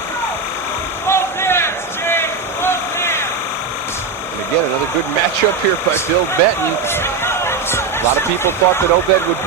Again, another good matchup here by Bill Benton. A lot of people thought that Obed would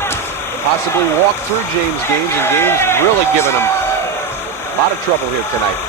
possibly walk through James Gaines, and Gaines really giving him a lot of trouble here tonight.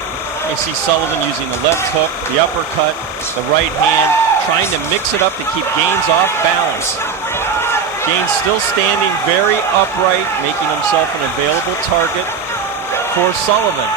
You see Sullivan using the left hook, the uppercut, the right hand, trying to mix it up to keep Gaines off balance. Gaines still standing very upright, making himself an available target for Sullivan.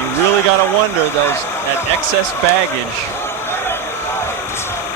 You really got to wonder that excess baggage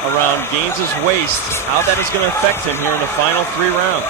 around Gaines' waist, how that is going to affect him here in the final 3 rounds.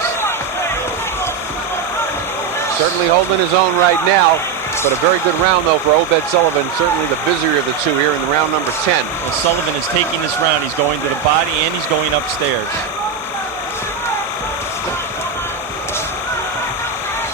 Certainly holding his own right now, but a very good round though for Obed Sullivan. Certainly the busier of the two here in the round number 10. Well, Sullivan is taking this round. He's going to the body and he's going upstairs.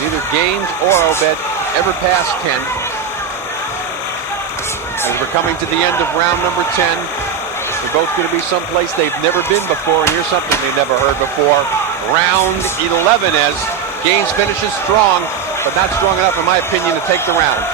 Neither Gaines or Obed ever passed 10. As we're coming to the end of round number 10, they're both going to be someplace they've never been before, and here's something they've never heard before. Round 11 as Gaines finishes strong, but not strong enough, in my opinion, to take the round.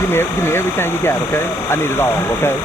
Give me everything you got, okay? I need it all, okay?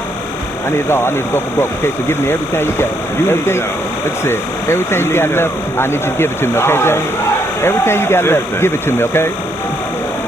I need it all. I need to go for broke, okay? So give me everything you got. Everything, let's see. Everything you got left, I need you to give it to me, okay, James? Everything you got left, give it to me, okay?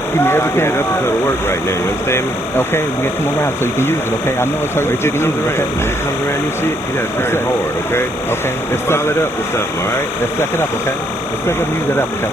Give me everything. That's a work right now, you understand me? Okay, we get some around so you can use it, okay? I know it's hurt, but you can use it, okay? When it comes around, you see it, you gotta turn it hard, okay? Okay. Let's file it up with something, all right? Let's suck it up, okay? Let's suck it up and use it up, okay?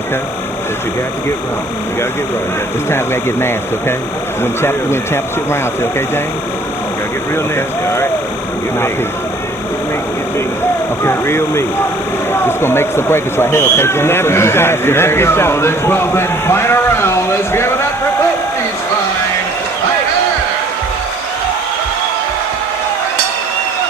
But you got to get wrong. You got to get wrong. This time we got to get nasty, okay? Win championship rounds, okay, James? You got to get real nasty, all right? Get mean. Get mean. Okay. Real mean. This going to make some breakers right here, okay, James? Snap it down. Here we go, the 12th and final round. Let's give it up for both these fine fighters.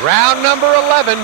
Round number 11.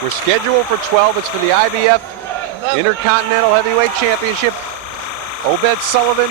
We're scheduled for 12. It's for the IBF Intercontinental Heavyweight Championship. Obed Sullivan,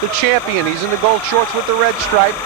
the champion. He's in the gold shorts with the red stripe.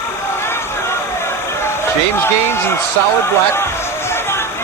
James Gaines in solid black.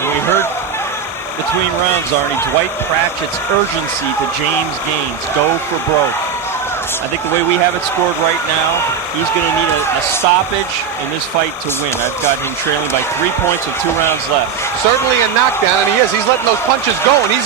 And we heard between rounds, Arnie, Dwight Pratchett's urgency to James Gaines. Go for broke. I think the way we have it scored right now, he's going to need a stoppage in this fight to win. I've got him trailing by 3 points with 2 rounds left. Certainly a knockdown, and he is. He's letting those punches go, and he's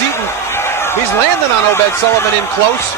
landing on Obed Sullivan in close.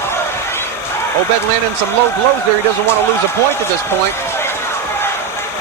Obed landing some low blows there. He doesn't want to lose a point at this point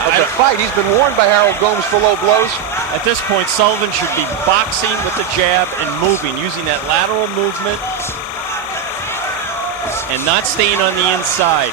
of the fight. He's been warned by Harold Gomes for low blows. At this point, Sullivan should be boxing with the jab and moving, using that lateral movement and not staying on the inside.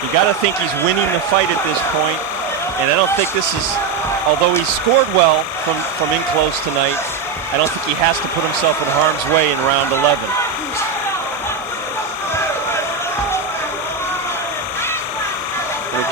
You got to think he's winning the fight at this point, and I don't think this is, although he scored well from in close tonight, I don't think he has to put himself in harm's way in round 11.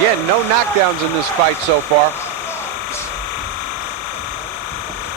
Again, no knockdowns in this fight so far.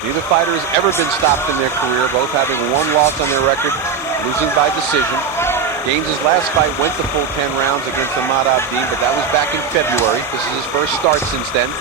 Neither fighter has ever been stopped in their career, both having one loss on their record, losing by decision. Gaines' last fight went the full 10 rounds against Ahmad Abdin, but that was back in February. This is his first start since then.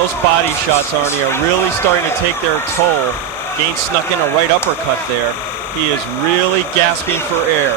Those body shots, Arnie, are really starting to take their toll. Gaines snuck in a right uppercut there. He is really gasping for air.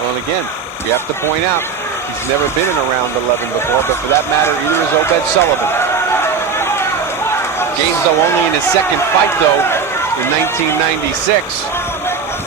Well, and again, we have to point out, he's never been in a round 11 before, but for that matter, either is Obed Sullivan. Gaines, though, only in his second fight, though, in 1996.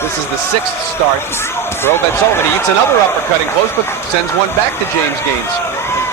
This is the 6th start for Obed Sullivan. He eats another uppercut in close, but sends one back to James Gaines.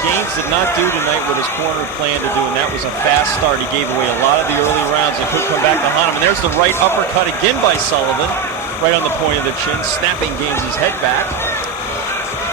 Gaines did not do tonight what his corner planned to do, and that was a fast start. He gave away a lot of the early rounds and could come back to hunt him. And there's the right uppercut again by Sullivan, right on the point of the chin, snapping Gaines' head back.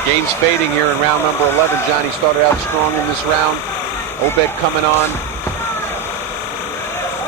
Gaines fading here in round number 11. Johnny started out strong in this round. Obed coming on.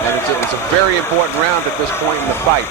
And it's a very important round at this point in the fight.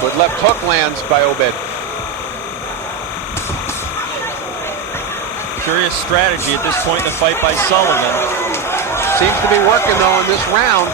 Good left hook lands by Obed. Curious strategy at this point in the fight by Sullivan. Seems to be working, though, in this round.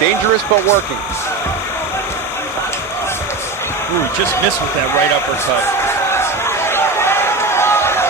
Dangerous, but working. Ooh, he just missed with that right uppercut.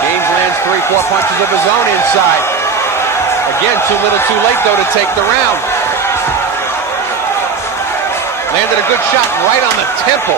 Gaines lands 3-4 punches of his own inside. Again, too little too late, though, to take the round. Landed a good shot right on the temple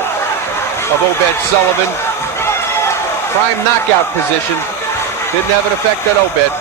of Obed Sullivan. Prime knockout position. Didn't have an effect on Obed.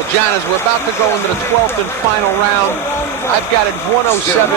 Well, John, as we're about to go into the 12th and final round, I've got it 107,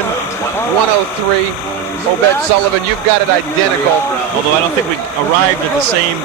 103. Obed Sullivan, you've got it identical. Although I don't think we arrived at the same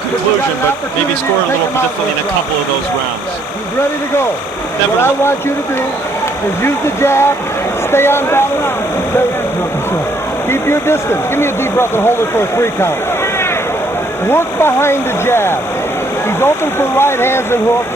conclusion, but maybe scored a little differently in a couple of those rounds. He's ready to go. Never What I want you to do is use the jab, stay on balance, keep your distance. Give me a deep breath and hold it for a 3 count. Work behind the jab. He's open for right hands and hooks.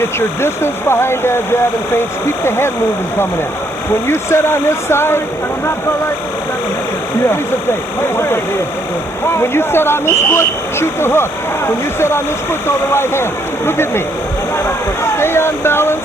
Get your distance behind that jab and feints. Keep the head moving coming in. When you sit on this side, when you sit on this foot, shoot the hook. When you sit on this foot, throw the right hand. Look at me. Stay on balance.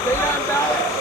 Stay on balance.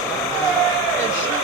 And shoot.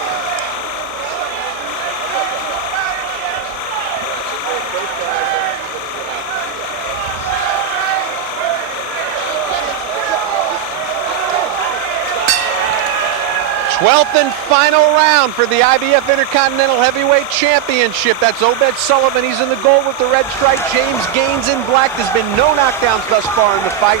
12th and final round for the IBF Intercontinental Heavyweight Championship. That's Obed Sullivan. He's in the gold with the red stripe. James Gaines in black. There's been no knockdowns thus far in the fight.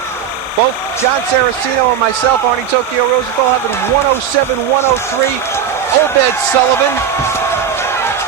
Both John Saraceno and myself, Arnie Tokyo Rosenthal, have it 107, 103. Obed Sullivan.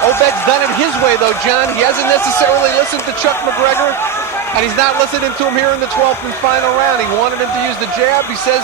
Obed's done it his way, though, John. He hasn't necessarily listened to Chuck McGregor, and he's not listening to him here in the 12th and final round. He wanted him to use the jab. He says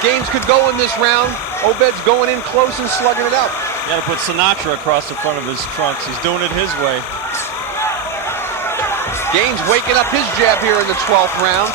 Gaines could go in this round. Obed's going in close and slugging it out. You got to put Sinatra across the front of his trunks. He's doing it his way. Gaines waking up his jab here in the 12th round.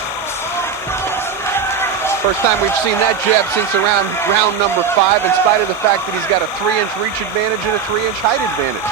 First time we've seen that jab since around round number 5, in spite of the fact that he's got a 3-inch reach advantage and a 3-inch height advantage.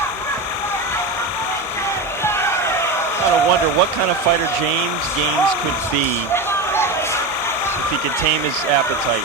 I gotta wonder what kind of fighter James Gaines could be if he could tame his appetite.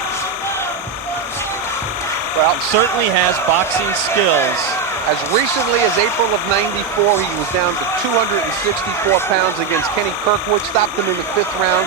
Well, he certainly has boxing skills. As recently as April of '94, he was down to 264 pounds against Kenny Kirkwood. Stopped him in the 5th round.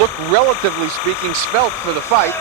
Looked, relatively speaking, svelte for the fight.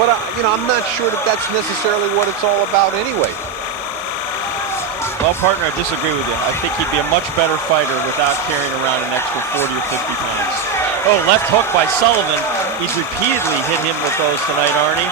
But, I'm not sure that that's necessarily what it's all about anyway. Well, partner, I disagree with you. I think he'd be a much better fighter without carrying around an extra 40 or 50 pounds. Oh, left hook by Sullivan. He's repeatedly hit him with those tonight, Arnie.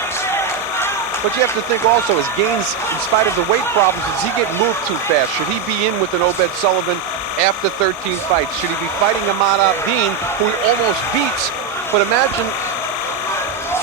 But you have to think also, as Gaines, in spite of the weight problems, does he get moved too fast? Should he be in with an Obed Sullivan after 13 fights? Should he be fighting Ahmad Abdin, who he almost beats? But imagine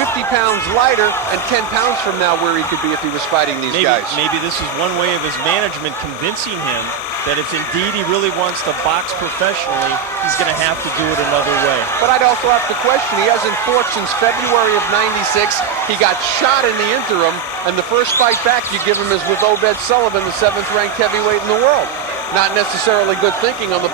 50 pounds lighter and 10 pounds from now where he could be if he was fighting these guys. Maybe this is one way of his management convincing him that if indeed he really wants to box professionally, he's going to have to do it another way. But I'd also have to question, he hasn't fought since February of '96. He got shot in the interim, and the first fight back you give him is with Obed Sullivan, the 7th-ranked heavyweight in the world. Not necessarily good thinking on the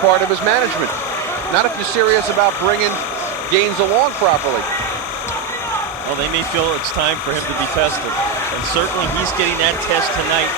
part of his management. Not if you're serious about bringing Gaines along properly. Well, they may feel it's time for him to be tested. And certainly he's getting that test tonight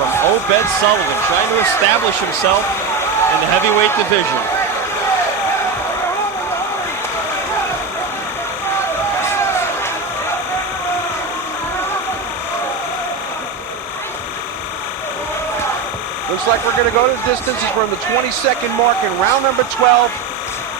from Obed Sullivan, trying to establish himself in the heavyweight division. Looks like we're going to go to the distance as we're in the 22nd mark in round number 12.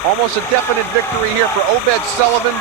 Almost a definite victory here for Obed Sullivan.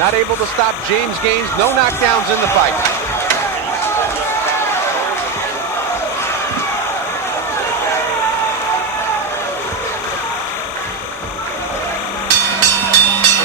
Not able to stop James Gaines. No knockdowns in the fight.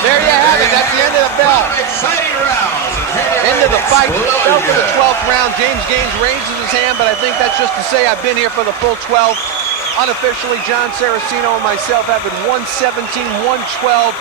There you have it. That's the end of the bell. Exciting rounds. End of the fight. Fell for the 12th round. James Gaines raises his hand, but I think that's just to say I've been here for the full 12. Unofficially, John Saraceno and myself have it 117-112.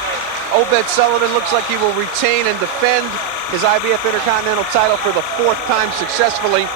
Obed Sullivan looks like he will retain and defend his IBF Intercontinental title for the 4th time successfully.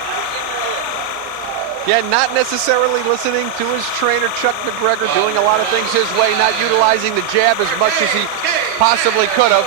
Yeah, not necessarily listening to his trainer, Chuck McGregor, doing a lot of things his way, not utilizing the jab as much as he possibly could have.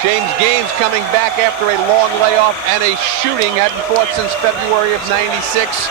James Gaines coming back after a long layoff and a shooting, hadn't fought since February of '96.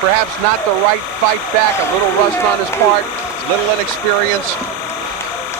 Perhaps not the right fight back, a little rust on his part, little inexperience.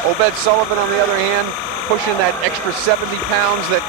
Obed Sullivan, on the other hand, pushing that extra 70 pounds that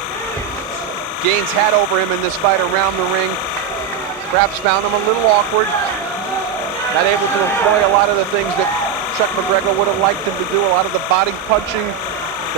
Gaines had over him in this fight around the ring. Perhaps found him a little awkward. Not able to employ a lot of the things that Chuck McGregor would have liked him to do. A lot of the body punching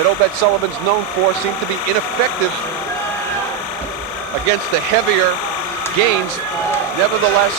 that Obed Sullivan's known for seemed to be ineffective against the heavier Gaines. Nevertheless,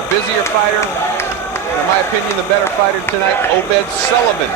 the busier fighter, and in my opinion, the better fighter tonight, Obed Sullivan.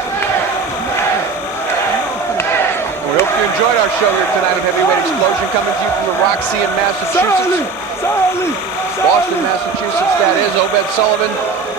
We hope you enjoyed our show here tonight of Heavyweight Explosion, coming to you from the Roxy in Massachusetts. Boston, Massachusetts, that is. Obed Sullivan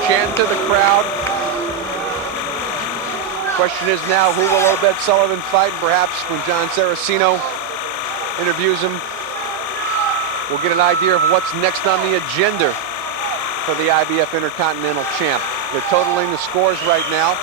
chanting to the crowd. Question is now, who will Obed Sullivan fight? And perhaps when John Saraceno interviews him, we'll get an idea of what's next on the agenda for the IBF Intercontinental Champ. They're totaling the scores right now.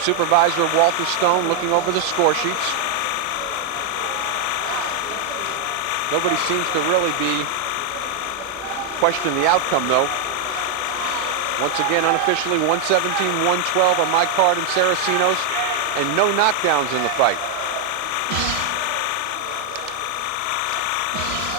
Supervisor Walter Stone looking over the score sheets. Nobody seems to really be questioning the outcome, though. Once again, unofficially, 117-112 on my card and Saraceno's, and no knockdowns in the fight.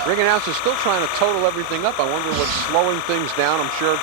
Ring announcer's still trying to total everything up. I wonder what's slowing things down. I'm sure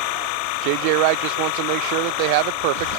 J.J. Wright just wants to make sure that they have it perfect.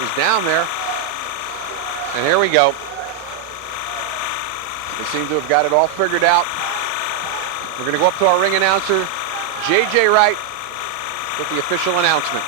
He's down there. And here we go. They seem to have got it all figured out. We're going to go up to our ring announcer, J.J. Wright, with the official announcement.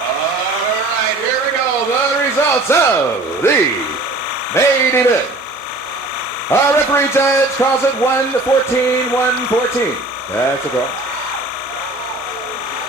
All right, here we go. The results of the main event. Our referee judge calls it 114-114. That's a draw.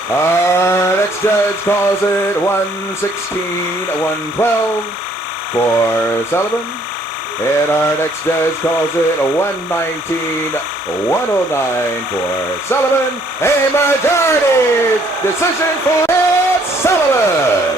Our next judge calls it 116-112 for Sullivan. And our next judge calls it 119-109 for Sullivan. A majority decision for Sullivan.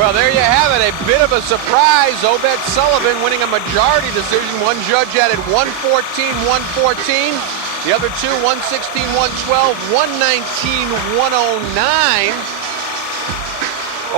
Well, there you have it. A bit of a surprise. Obed Sullivan winning a majority decision. One judge had it 114-114. The other two, 116-112, 119-109.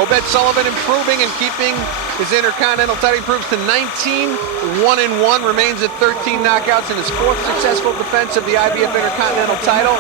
Obed Sullivan improving and keeping his Intercontinental title. Improves to 19-1-1. Remains at 13 knockouts in his 4th successful defense of the IBF Intercontinental title.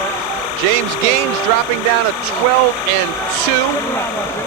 James Gaines dropping down to 12-2.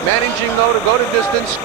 Managing, though, to go to distance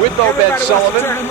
with Obed Sullivan.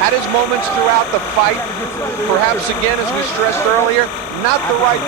had his moments throughout the fight. Perhaps again, as we stressed earlier, not the right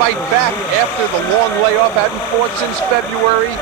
fight back after the long layoff. Hadn't fought since February.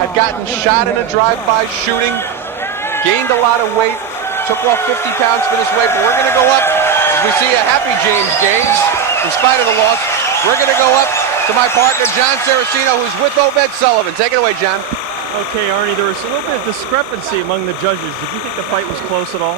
Had gotten shot in a drive-by shooting. Gained a lot of weight. Took off 50 pounds for this weight. But we're going to go up as we see a happy James Gaines in spite of the loss. We're going to go up to my partner, John Saraceno, who's with Obed Sullivan. Take it away, John. Okay, Arnie, there was a little bit of discrepancy among the judges. Did you think the fight was close at all?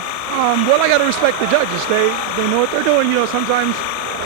Well, I got to respect the judges. They know what they're doing. You know, sometimes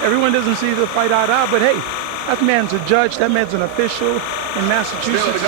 everyone doesn't see the fight eye to eye, but hey, that man's a judge. That man's an official in Massachusetts.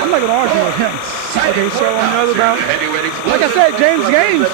I'm not going to argue with him. Okay, so on the other round, like I said, James Gaines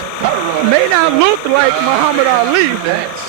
may not look like Muhammad Ali,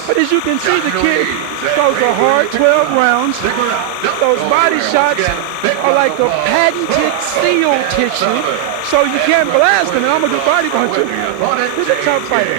but as you can see, the kid throws a hard 12 rounds. Those body shots are like a patented seal tissue, so you can't blast him, and I'm a good body puncher. He's a tough fighter.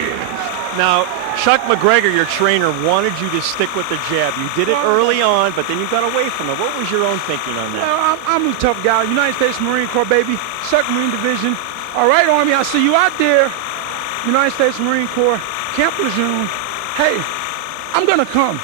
Now, Chuck McGregor, your trainer, wanted you to stick with the jab. You did it early on, but then you got away from it. What was your own thinking on that? Well, I'm a tough guy. United States Marine Corps, baby. Second Marine Division. All right, Army, I see you out there. United States Marine Corps, Camp Lejeune. Hey, I'm going to come.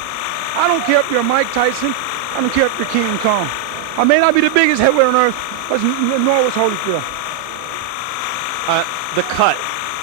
I don't care if you're Mike Tyson. I don't care if you're King Kong. I may not be the biggest heavyweight on earth, but nor was Holyfield. The cut.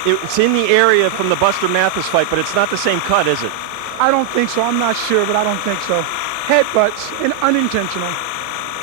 It's in the area from the Buster Mathis fight, but it's not the same cut, is it? I don't think so. I'm not sure, but I don't think so. Headbutts, and unintentional.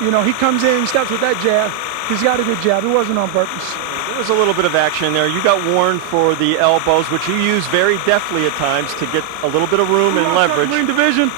You know, he comes in, he steps with that jab. He's got a good jab. It wasn't on purpose. There was a little bit of action there. You got warned for the elbows, which you use very deftly at times to get a little bit of room and leverage. Marine Division.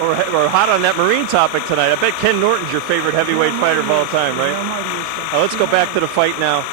Or hot on that Marine topic tonight. I bet Ken Norton's your favorite heavyweight fighter of all time, right? Let's go back to the fight now.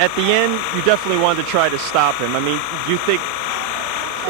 At the end, you definitely wanted to try to stop him. I mean, do you think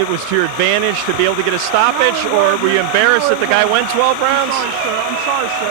it was to your advantage to be able to get a stoppage, or were you embarrassed that the guy went 12 rounds? I'm sorry, sir.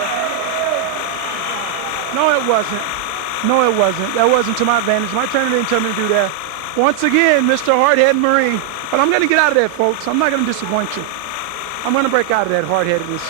No, it wasn't. No, it wasn't. That wasn't to my advantage. My trainer didn't tell me to do that. Once again, Mr. Hard-Headed Marine. But I'm going to get out of that, folks. I'm not going to disappoint you. I'm going to break out of that hard-headedness.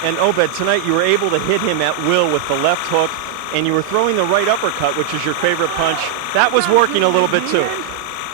And Obed, tonight you were able to hit him at will with the left hook, and you were throwing the right uppercut, which is your favorite punch. That was working a little bit too.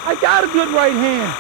I got a good right hand.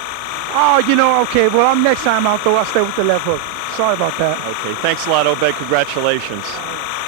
Oh, you know, okay, well, next time I'll stay with the left hook. Sorry about that. Okay, thanks a lot, Obed. Congratulations.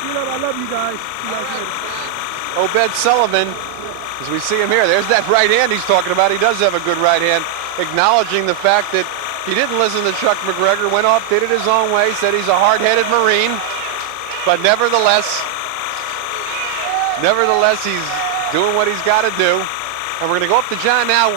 You know, I love you guys. See you guys later. Obed Sullivan, as we see him here, there's that right hand he's talking about. He does have a good right hand, acknowledging the fact that he didn't listen to Chuck McGregor, went off, did it his own way, said he's a hard-headed Marine, but nevertheless, he's doing what he's got to do. And we're going to go up to John now,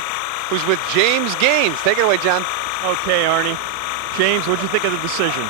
who's with James Gaines. Take it away, John. Okay, Arnie. James, what'd you think of the decision?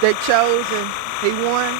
They chose and he won.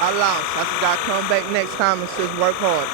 I lost. I just got to come back next time and just work hard.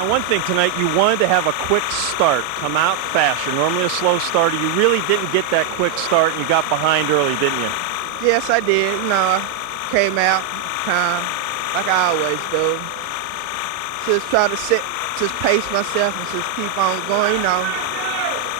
Now, one thing tonight, you wanted to have a quick start, come out fast. You're normally a slow starter. You really didn't get that quick start, and you got behind early, didn't you? Yes, I did. You know, I came out like I always do. Just try to just pace myself and just keep on going, you know.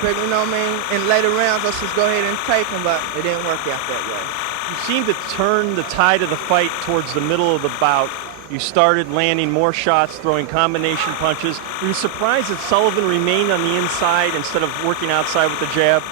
But, you know what I mean? In later rounds, let's just go ahead and take them, but it didn't work out that way. You seemed to turn the tide of the fight towards the middle of the bout. You started landing more shots, throwing combination punches. Were you surprised that Sullivan remained on the inside instead of working outside with the jab?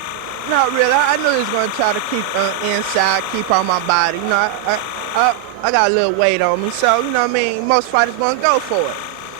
Not really. I knew he was going to try to keep inside, keep on my body. You know, I got a little weight on me, so, you know what I mean, most fighters going to go for it.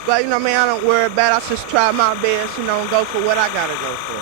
But, you know what I mean, I don't worry about it. I just try my best, you know, and go for what I got to go for.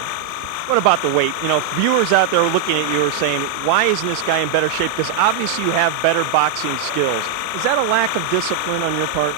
What about the weight? You know, viewers out there looking at you are saying, why isn't this guy in better shape? Because obviously you have better boxing skills. Is that a lack of discipline on your part?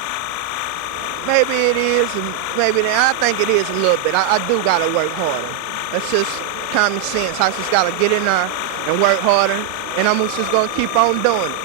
Maybe it is, and maybe I think it is a little bit. I do got to work harder. That's just common sense. I just got to get in there and work harder, and I'm just going to keep on doing it.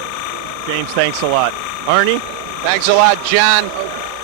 James, thanks a lot. Arnie? Thanks a lot, John.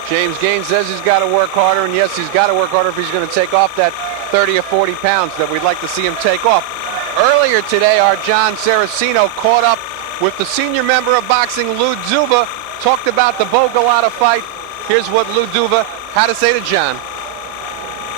James Gaines says he's got to work harder, and yes, he's got to work harder if he's going to take off that 30 or 40 pounds that we'd like to see him take off. Earlier today, our John Saraceno caught up with the senior member of boxing, Lou Duva, talked about the Bogalata fight. Here's what Lou Duva had to say to John.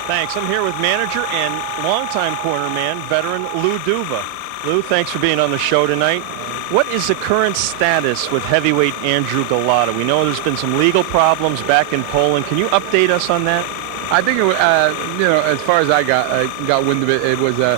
Thanks. I'm here with manager and longtime cornerman, veteran Lou Duva. Lou, thanks for being on the show tonight. What is the current status with heavyweight Andrew Galata? We know there's been some legal problems back in Poland. Can you update us on that? I think it, as far as I got wind of it, it was a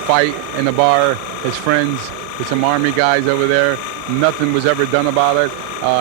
fight in the bar. His friends with some army guys over there. Nothing was ever done about it.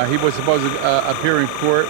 He was supposed to appear in court.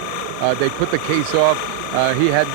They put the case off. He had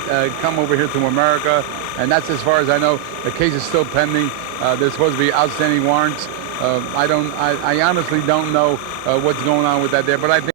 come over here to America, and that's as far as I know. The case is still pending. There's supposed to be outstanding warrants. I honestly don't know what's going on with that there, but I think